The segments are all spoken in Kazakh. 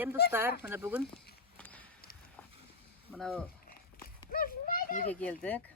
Сәлем достар, мына бүгін мынау неге келдік?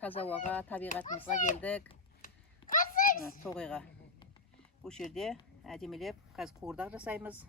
Таза ауаға, табиғатымызға келдік. Тоғайға. Бұл жерде әдемелеп, қазір қуырдақ жасаймыз.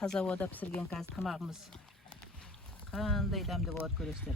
Таза ауада пісірген қазір тамағымыз қандай дәмді болады көресіздер.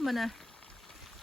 Мына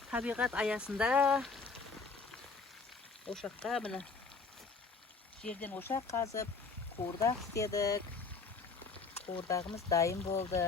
табиғат аясында ошаққа мына жерден ошақ қазып қуырдақ істедік. Қуырдағымыз дайын болды.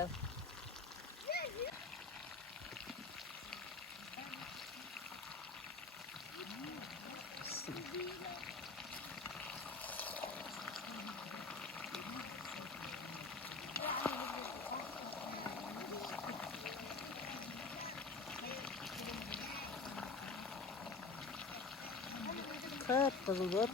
Қып-қызыл болып,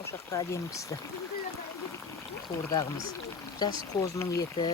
ошақта әдемі пісті. Қуырдағымыз. Жас қозының еті.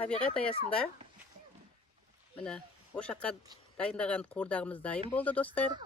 Табиғат аясында мына ошаққа дайындаған қуырдағымыз дайын болды, достар.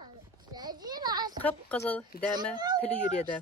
Қып-қызыл дәмі тілі үйреді.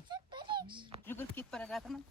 Жүгіріп кетіп бара жатырмын.